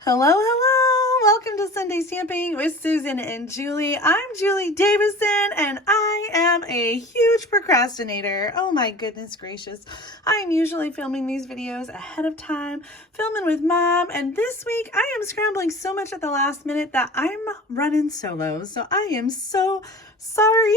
Hello, hello! Welcome to Sunday Stamping with Susan and Julie. I'm Julie Davison and I am a huge procrastinator. Oh my goodness gracious. I am usually filming these videos ahead of time, filming with mom, and this week I am scrambling so much at the last minute that I'm running solo. So I am so sorry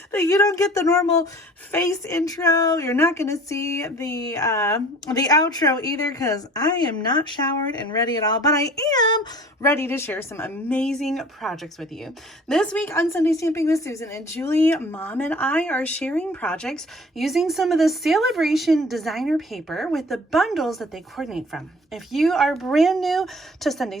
that you don't get the normal face intro. You're not going to see the outro either because I am not showered and ready at all, but I am ready to share some amazing projects with you. This week on Sunday Stamping with Susan and Julie, Mom and I are sharing projects using some of the Sale-a-Bration Designer Paper with the bundles that they coordinate from. If you are brand new to Sunday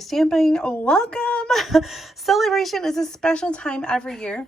Stamping, welcome! Sale-a-Bration is a special time every year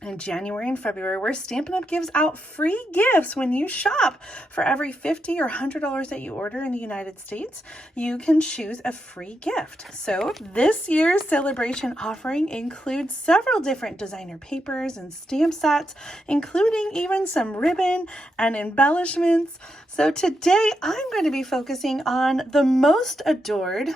in January and February where Stampin' Up! Gives out free gifts when you shop. For every $50 or $100 that you order in the United States, you can choose a free gift. So this year's Sale-a-Bration offering includes several different designer papers and stamp sets, including even some ribbon and embellishments. So today I'm going to be focusing on the most adored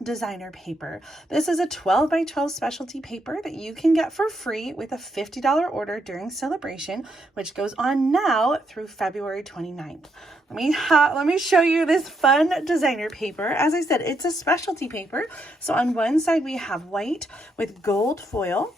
designer paper. This is a 12 by 12 specialty paper that you can get for free with a $50 order during Sale-a-Bration, which goes on now through February 29th. Let me show you this fun designer paper. As I said, it's a specialty paper. So on one side we have white with gold foil,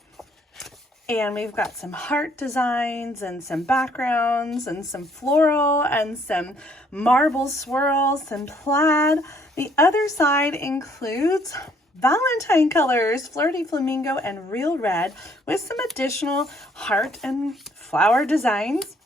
and we've got some heart designs and some backgrounds and some floral and some marble swirls, some plaid. The other side includes Valentine colors, Flirty Flamingo and Real Red, with some additional heart and flower designs.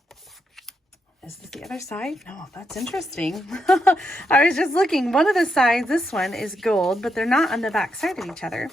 Is this the other side? No, that's interesting. I was just looking. One of the sides, this one is gold, but they're not on the back side of each other.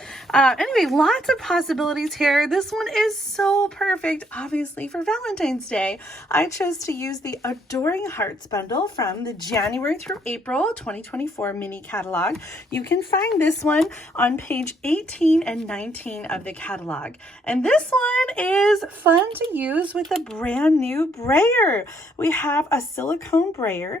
Anyway, lots of possibilities here. This one is so perfect, obviously, for Valentine's Day. I chose to use the Adoring Hearts bundle from the January through April 2024 mini catalog. You can find this one on page 18 and 19 of the catalog. And this one is fun to use with a brand new brayer. We have a silicone brayer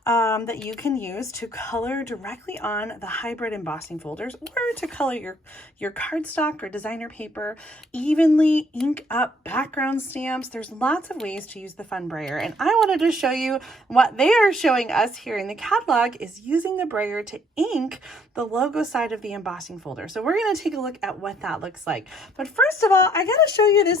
that you can use to color directly on the hybrid embossing folders, or to color your cardstock or designer paper, evenly ink up background stamps. There's lots of ways to use the fun brayer, and I wanted to show you what they are showing us here in the catalog is using the brayer to ink the logo side of the embossing folder. So we're going to take a look at what that looks like. But first of all, I got to show you this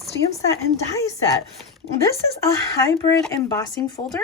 stamp set and die set. This is a hybrid embossing folder.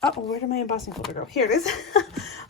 Oh, where did my embossing folder go? Here it is.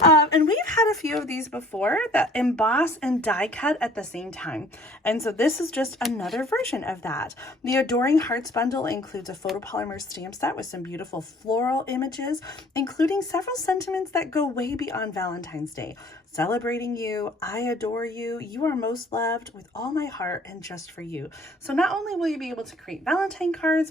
And we've had a few of these before that emboss and die cut at the same time. And so this is just another version of that. The Adoring Hearts bundle includes a photopolymer stamp set with some beautiful floral images, including several sentiments that go way beyond Valentine's Day. Celebrating you, I adore you, you are most loved with all my heart and just for you. So not only will you be able to create Valentine cards,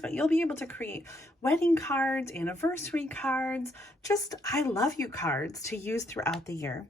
but you'll be able to create wedding cards, anniversary cards, just I love you cards to use throughout the year.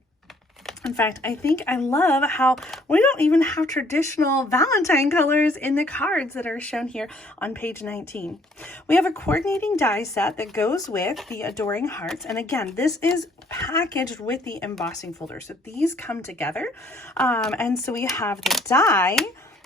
In fact, I think I love how we don't even have traditional Valentine colors in the cards that are shown here on page 19. We have a coordinating die set that goes with the Adoring Hearts. And again, this is packaged with the embossing folder. So these come together. And so we have the die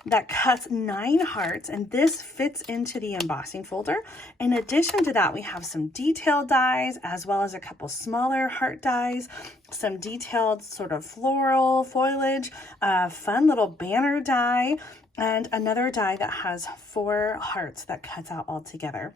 that cuts 9 hearts, and this fits into the embossing folder. In addition to that, we have some detailed dies, as well as a couple smaller heart dies, some detailed sort of floral foliage, a fun little banner die, and another die that has 4 hearts that cuts out all together.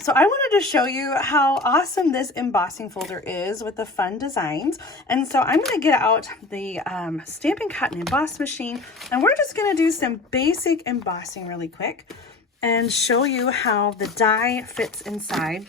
So I wanted to show you how awesome this embossing folder is with the fun designs. And so I'm going to get out the Stampin' Cut and Emboss machine, and we're just going to do some basic embossing really quick and show you how the die fits inside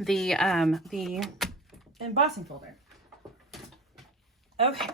the embossing folder. Okay.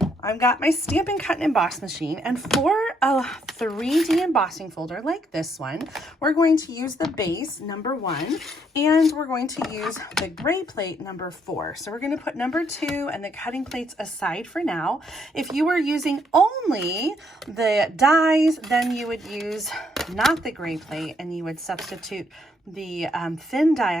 I've got my Stampin' Cut and Emboss machine, and for a 3D embossing folder like this one, we're going to use the base number 1, and we're going to use the gray plate number 4. So we're going to put number 2 and the cutting plates aside for now. If you were using only the dies, then you would use not the gray plate, and you would substitute the thin die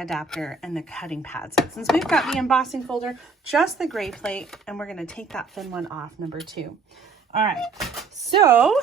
adapter and the cutting pad. So since we've got the embossing folder, just the gray plate, and we're going to take that thin one off, number 2. All right, so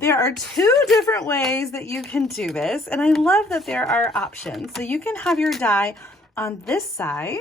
there are 2 different ways that you can do this, and I love that there are options. So you can have your die on this side,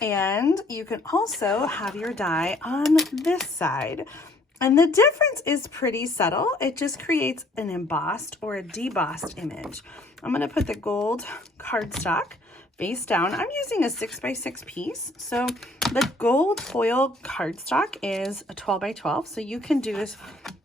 and you can also have your die on this side. And the difference is pretty subtle. It just creates an embossed or a debossed image. I'm going to put the gold cardstock face down. I'm using a 6x6 piece. So the gold foil cardstock is a 12x12. So you can do this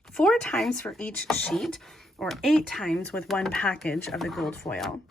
4 times for each sheet or 8 times with one package of the gold foil.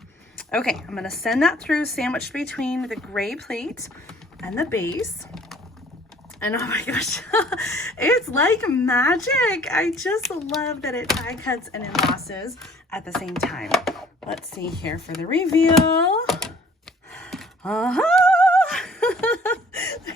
Okay, I'm going to send that through, sandwiched between the gray plate and the base. And oh my gosh, it's like magic. I just love that it die cuts and embosses at the same time. Let's see here for the reveal.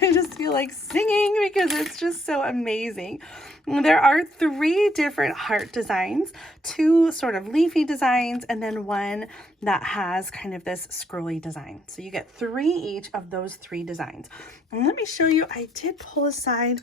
I just feel like singing because it's just so amazing. There are 3 different heart designs, 2 sort of leafy designs, and then 1 that has kind of this scrolly design. So you get 3 each of those 3 designs. And let me show you, I did pull aside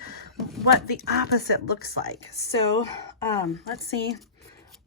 what the opposite looks like. So let's see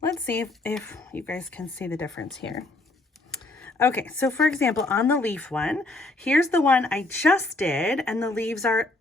if you guys can see the difference here. Okay, so for example, on the leaf one, here's the one I just did, and the leaves are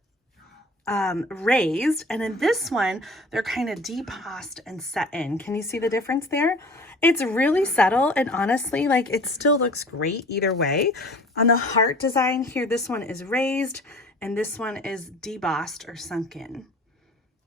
raised, and in this one, they're kind of debossed and set in. Can you see the difference there? It's really subtle, and honestly, like, it still looks great either way. On the heart design here, this one is raised, and this one is debossed or sunk in.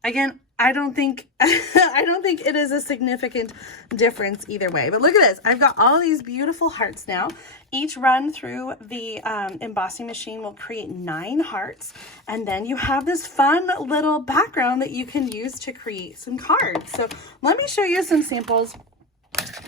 Again, I don't think it is a significant difference either way. But look at this. I've got all these beautiful hearts now. Each run through the embossing machine will create 9 hearts. And then you have this fun little background that you can use to create some cards. So let me show you some samples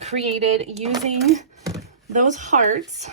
created using those hearts.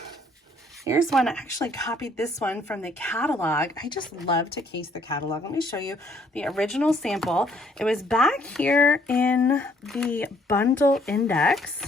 Here's one. I actually copied this one from the catalog. I just love to case the catalog. Let me show you the original sample. It was back here in the bundle index.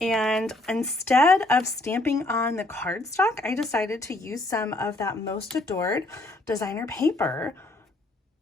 And instead of stamping on the cardstock, I decided to use some of that Most Adored designer paper.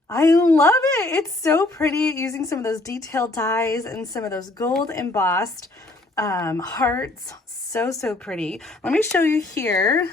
I love it. It's so pretty, using some of those detailed dies and some of those gold embossed hearts. So pretty. Let me show you here.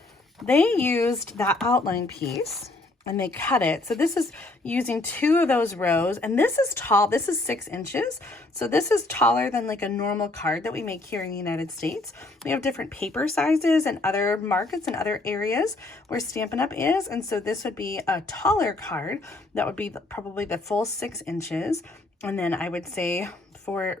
They used that outline piece and they cut it. So this is using 2 of those rows, and this is tall. This is 6 inches. So this is taller than like a normal card that we make here in the United States. We have different paper sizes and other markets and other areas where Stampin' Up! Is. And so this would be a taller card that would be probably the full 6 inches. And then I would say 4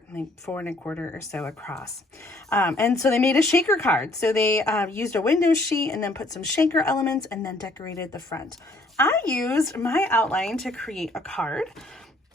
1/4 or so across. And so they made a shaker card. So they used a window sheet and then put some shaker elements and then decorated the front. I used my outline to create a card,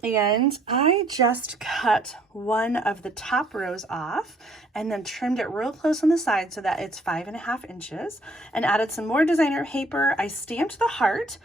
and I just cut one of the top rows off and then trimmed it real close on the side so that it's 5.5 inches, and added some more designer paper. I stamped the heart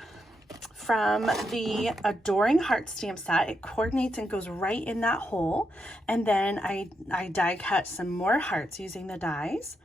from the Adoring Heart stamp set. It coordinates and goes right in that hole. And then I die cut some more hearts using the dies,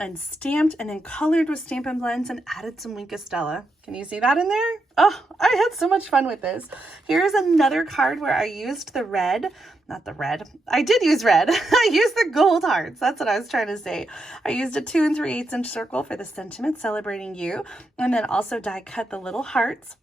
and stamped and then colored with Stampin' Blends and added some Wink of Stella. Can you see that in there? Oh, I had so much fun with this. Here's another card where I used the red, not the red. I did use red. I used the gold hearts. That's what I was trying to say. I used a 2 3/8 inch circle for the sentiment celebrating you, and then also die cut the little hearts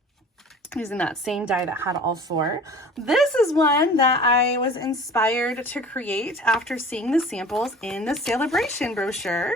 using that same die that had all 4. This is one that I was inspired to create after seeing the samples in the Sale-a-Bration brochure.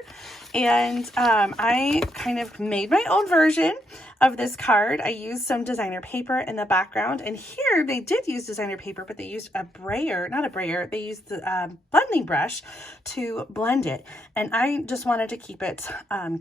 And I kind of made my own version of this card. I used some designer paper in the background. And here they did use designer paper, but they used a brayer, not a brayer, they used the blending brush to blend it. And I just wanted to keep it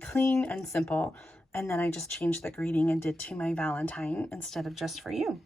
clean and simple. And then I just changed the greeting and did To My Valentine instead of Just For You.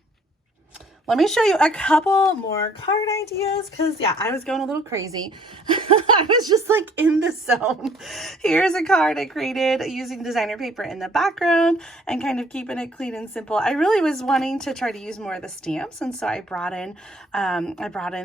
let me show you a couple more card ideas because, yeah, I was going a little crazy. I was just like in the zone. Here's a card I created using designer paper in the background and kind of keeping it clean and simple. I really was wanting to try to use more of the stamps, and so I brought in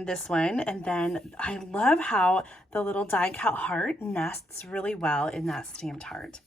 this one, and then I love how the little die cut heart nests really well in that stamped heart.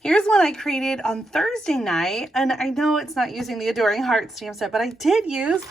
Here's one I created on Thursday night, and I know it's not using the Adoring Heart stamp set, but I did use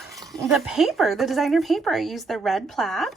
the paper, the designer paper. I used the red plaid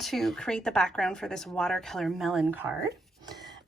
to create the background for this watercolor melon card.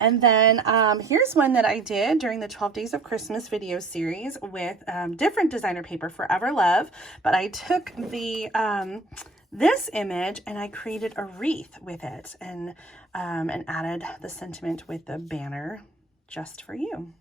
And then here's one that I did during the 12 Days of Christmas video series with different designer paper, Forever Love, but I took the this image and I created a wreath with it and added the sentiment with the banner just for you.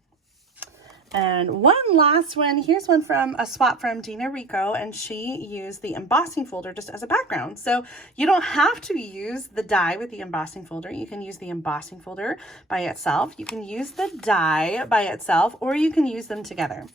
And one last one, here's one from a swap from Dina Rico, and she used the embossing folder just as a background. So you don't have to use the die with the embossing folder. You can use the embossing folder by itself. You can use the die by itself, or you can use them together.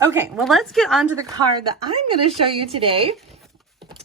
Okay, well, let's get on to the card that I'm going to show you today.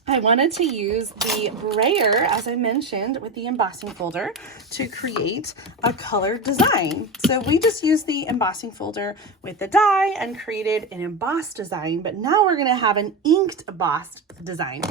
I wanted to use the brayer, as I mentioned, with the embossing folder to create a colored design. So we just used the embossing folder with the die and created an embossed design, but now we're going to have an inked embossed design.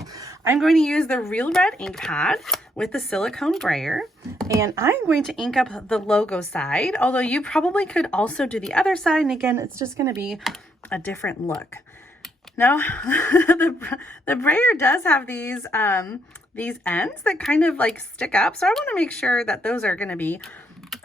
I'm going to use the Real Red ink pad with the silicone brayer, and I'm going to ink up the logo side, although you probably could also do the other side, and again, it's just going to be a different look. Now, the brayer does have these ends that kind of like stick up. So I want to make sure that those are going to be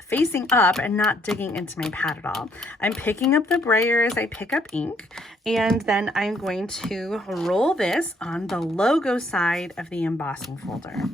facing up and not digging into my pad at all. I'm picking up the brayer as I pick up ink, and then I'm going to roll this on the logo side of the embossing folder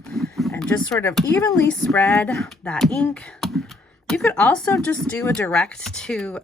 and just sort of evenly spread that ink. You could also just do a direct to,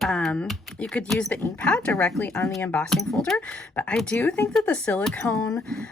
you could use the ink pad directly on the embossing folder, but I do think that the silicone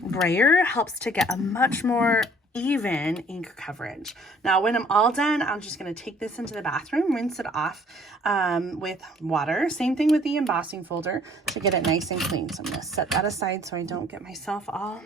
brayer helps to get a much more even ink coverage. Now, when I'm all done, I'm just going to take this into the bathroom, rinse it off with water. Same thing with the embossing folder to get it nice and clean. So I'm going to set that aside so I don't get myself all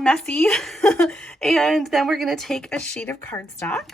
messy. And then we're going to take a sheet of cardstock.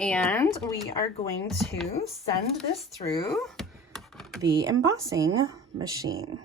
And we are going to send this through the embossing machine.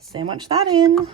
Sandwich that in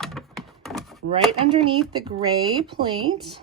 right underneath the gray plate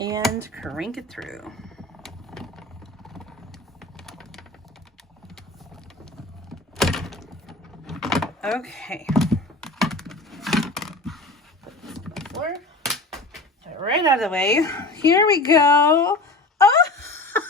and crank it through. Okay. Put this on the floor. Right out of the way. Here we go. Oh, I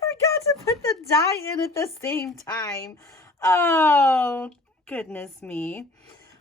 forgot to put the die in at the same time. Oh, goodness me.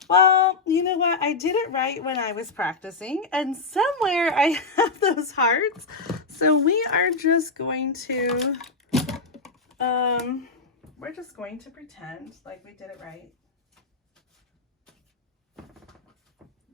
Well, you know what? I did it right when I was practicing, and somewhere I have those hearts. So we are just going to, we're just going to pretend like we did it right.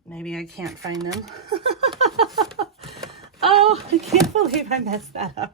Maybe I can't find them. Oh, I can't believe I messed that up.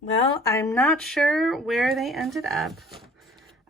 Well, I'm not sure where they ended up.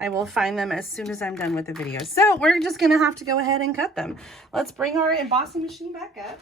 I will find them as soon as I'm done with the video. So we're just going to have to go ahead and cut them. Let's bring our embossing machine back up.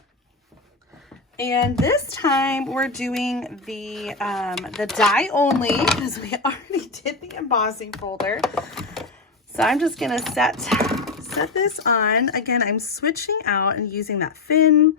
And this time we're doing the die only because we already did the embossing folder. So I'm just gonna set this on. Again, I'm switching out and using that thin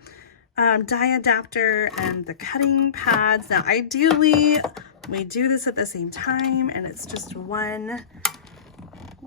die adapter and the cutting pads. Now, ideally, we do this at the same time and it's just one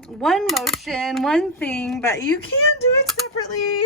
motion, one thing, but you can do it separately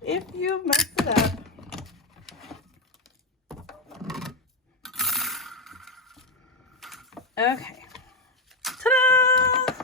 if you mess it up. Okay. Ta-da!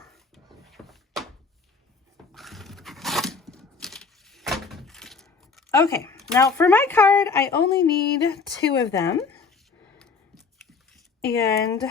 Okay, now for my card, I only need 2 of them. And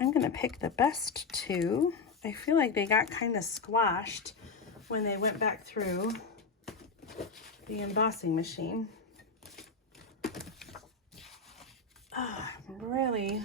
I'm going to pick the best 2. I feel like they got kind of squashed when they went back through the embossing machine. really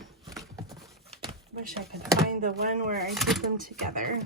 wish I could find the one where I did them together.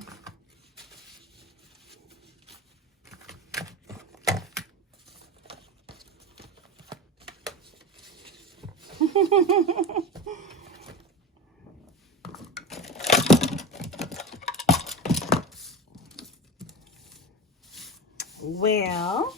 Well,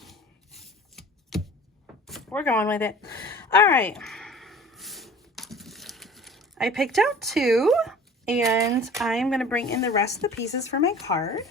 we're going with it. All right. I picked out 2, and I'm going to bring in the rest of the pieces for my card.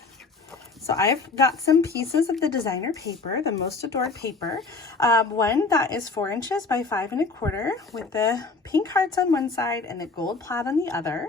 So I've got some pieces of the designer paper, the Most Adored paper. One that is 4 inches by 5 1/4 with the pink hearts on one side and the gold plaid on the other.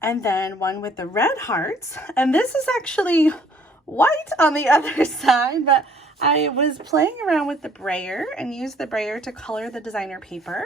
And then one with the red hearts. And this is actually white on the other side, but I was playing around with the brayer and used the brayer to color the designer paper.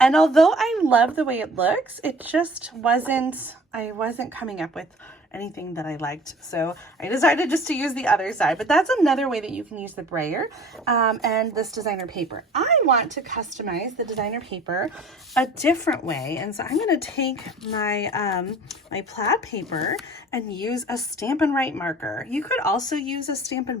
And although I love the way it looks, it just I wasn't coming up with anything that I liked. So I decided just to use the other side, but that's another way that you can use the brayer and this designer paper. I want to customize the designer paper a different way. And so I'm going to take my, my plaid paper and use a Stampin' Write marker. You could also use a Stampin'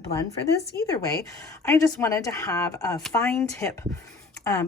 Blend for this. Either way, I just wanted to have a fine tip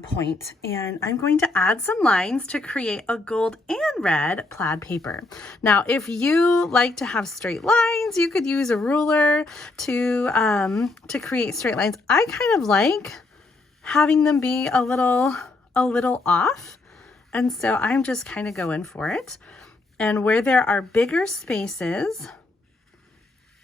point, and I'm going to add some lines to create a gold and red plaid paper. Now, if you like to have straight lines, you could use a ruler to create straight lines. I kind of like having them be a little off, and so I'm just kind of going for it. And where there are bigger spaces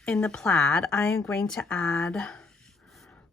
in the plaid, I am going to add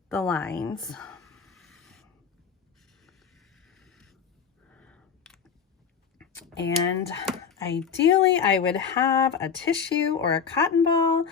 the lines. And ideally I would have a tissue or a cotton ball,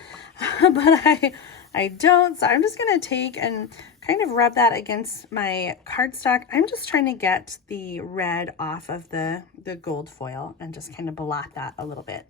but I don't. So I'm just going to take and kind of rub that against my cardstock. I'm just trying to get the red off of the gold foil and just kind of blot that a little bit.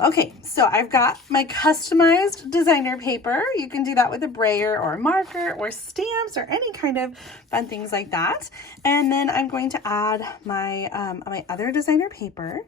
Okay, so I've got my customized designer paper. You can do that with a brayer or a marker or stamps or any kind of fun things like that. And then I'm going to add my, my other designer paper,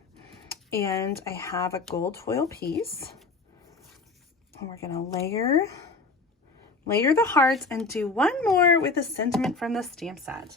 and I have a gold foil piece. And we're gonna layer the hearts and do one more with a sentiment from the stamp set.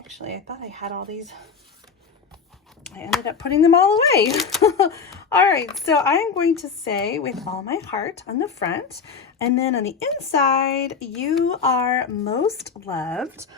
Actually, I thought I had all these. I ended up putting them all away. All right, so I'm going to say with all my heart on the front, and then on the inside, you are most loved,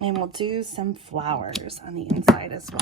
and we'll do some flowers on the inside as well.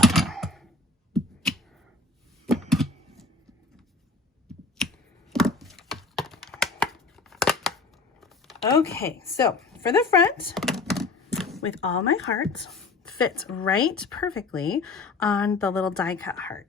Okay, so for the front, with all my heart, fits right perfectly on the little die cut heart.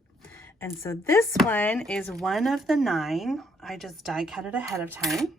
And so this one is one of the 9. I just die cut it ahead of time.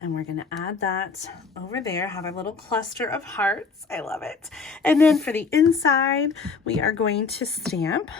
And we're gonna add that over there, have a little cluster of hearts. I love it. And then for the inside, we are going to stamp,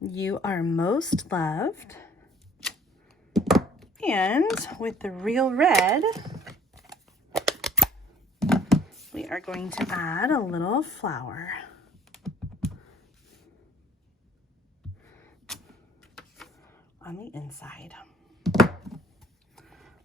"You are most loved." And with the real red, we are going to add a little flower. On the inside.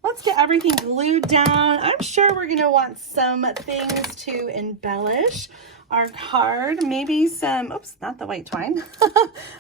Let's get everything glued down. I'm sure we're gonna want some things to embellish our card. Maybe some, oops, not the white twine.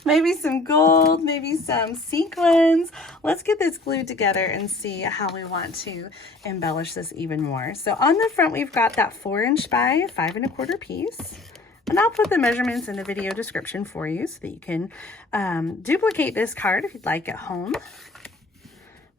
Maybe some gold, maybe some sequins. Let's get this glued together and see how we want to embellish this even more. So on the front, we've got that 4 inch by 5 1/4 piece. And I'll put the measurements in the video description for you so that you can duplicate this card if you'd like at home.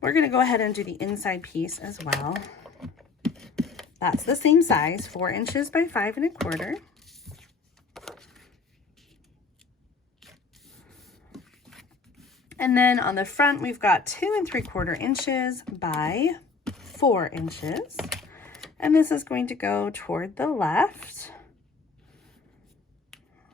We're going to go ahead and do the inside piece as well. That's the same size, 4 inches by 5 1/4. And then on the front, we've got 2 3/4 inches by 4 inches. And this is going to go toward the left.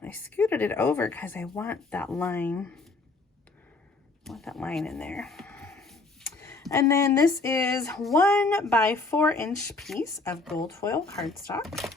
I scooted it over because I want that line. In there. And then this is 1 by 4 inch piece of gold foil cardstock.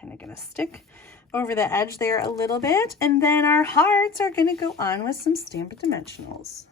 kind of going to stick over the edge there a little bit. And then our hearts are going to go on with some Stampin' Dimensionals.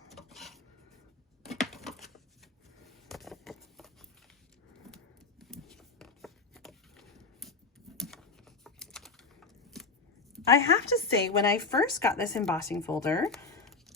I have to say, when I first got this embossing folder,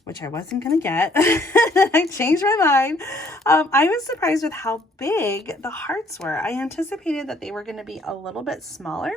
which I wasn't going to get, I changed my mind. I was surprised with how big the hearts were. I anticipated that they were going to be a little bit smaller.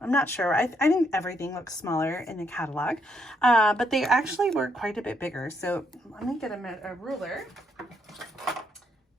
I'm not sure. I think everything looks smaller in the catalog, but they actually were quite a bit bigger. So let me get a ruler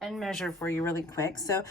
and measure for you really quick. So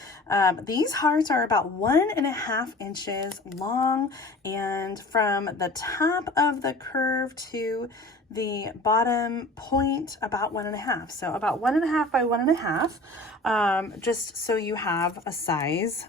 these hearts are about 1.5 inches long, and from the top of the curve to the bottom point, about 1.5. So about 1.5 by 1.5, just so you have a size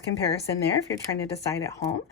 comparison there if you're trying to decide at home.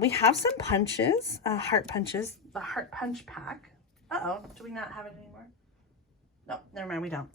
We have some punches, heart punches, the heart punch pack. Uh-oh, do we not have it anymore? No, never mind, we don't.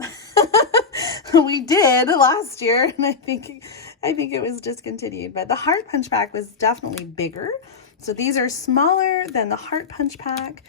We did last year, and I think it was discontinued, but the heart punch pack was definitely bigger. So these are smaller than the heart punch pack,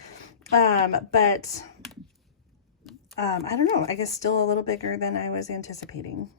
but I don't know, I guess still a little bigger than I was anticipating.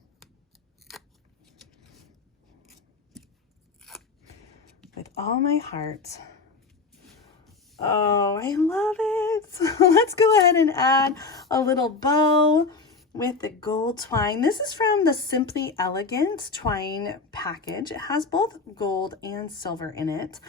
With all my heart. Oh, I love it. Let's go ahead and add a little bow with the gold twine. This is from the Simply Elegant twine package. It has both gold and silver in it.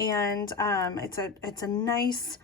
And it's a nice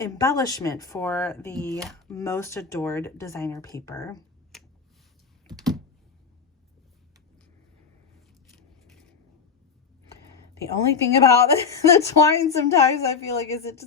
embellishment for the Most Adored Designer Paper. The only thing about the twine sometimes I feel like is it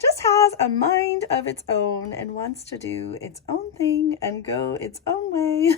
just has a mind of its own and wants to do its own thing and go its own way.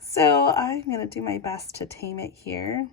So I'm going to do my best to tame it here.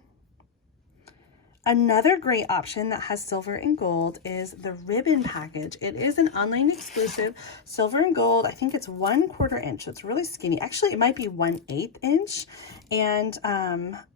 Another great option that has silver and gold is the ribbon package. It is an online exclusive, silver and gold. I think it's 1/4 inch, so it's really skinny. Actually, it might be 1/8 inch. And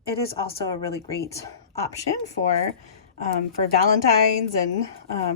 it is also a really great option for Valentine's and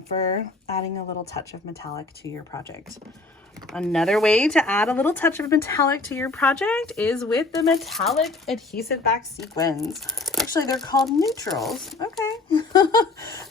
for adding a little touch of metallic to your project. Another way to add a little touch of metallic to your project is with the metallic adhesive back sequins. Actually, they're called neutrals. Okay.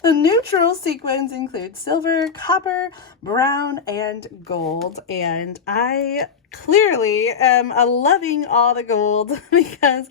The neutral sequins include silver, copper, brown, and gold. And I clearly am loving all the gold because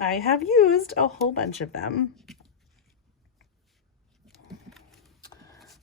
I have used a whole bunch of them.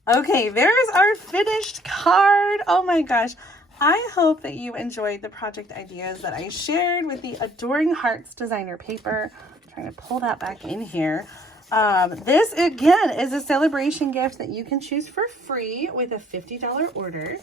Okay, there's our finished card. Oh my gosh. I hope that you enjoyed the project ideas that I shared with the Adoring Hearts designer paper. I'm trying to pull that back in here. This, again, is a Sale-a-Bration gift that you can choose for free with a $50 order.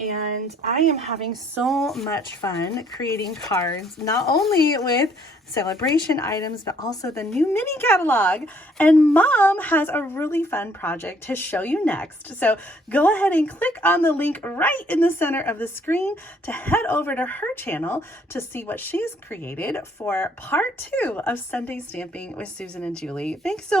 And I am having so much fun creating cards, not only with Sale-a-Bration items, but also the new mini catalog. And Mom has a really fun project to show you next. So go ahead and click on the link right in the center of the screen to head over to her channel to see what she's created for part 2 of Sunday Stamping with Susan and Julie. Thanks so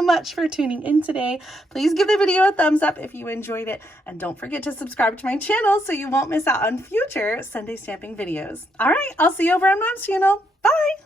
much for tuning in today. Please give the video a thumbs up if you enjoyed it. And don't forget to subscribe to my channel so you won't miss out on future Sunday Stamping videos. All right, I'll see you over on Mom's channel. Bye!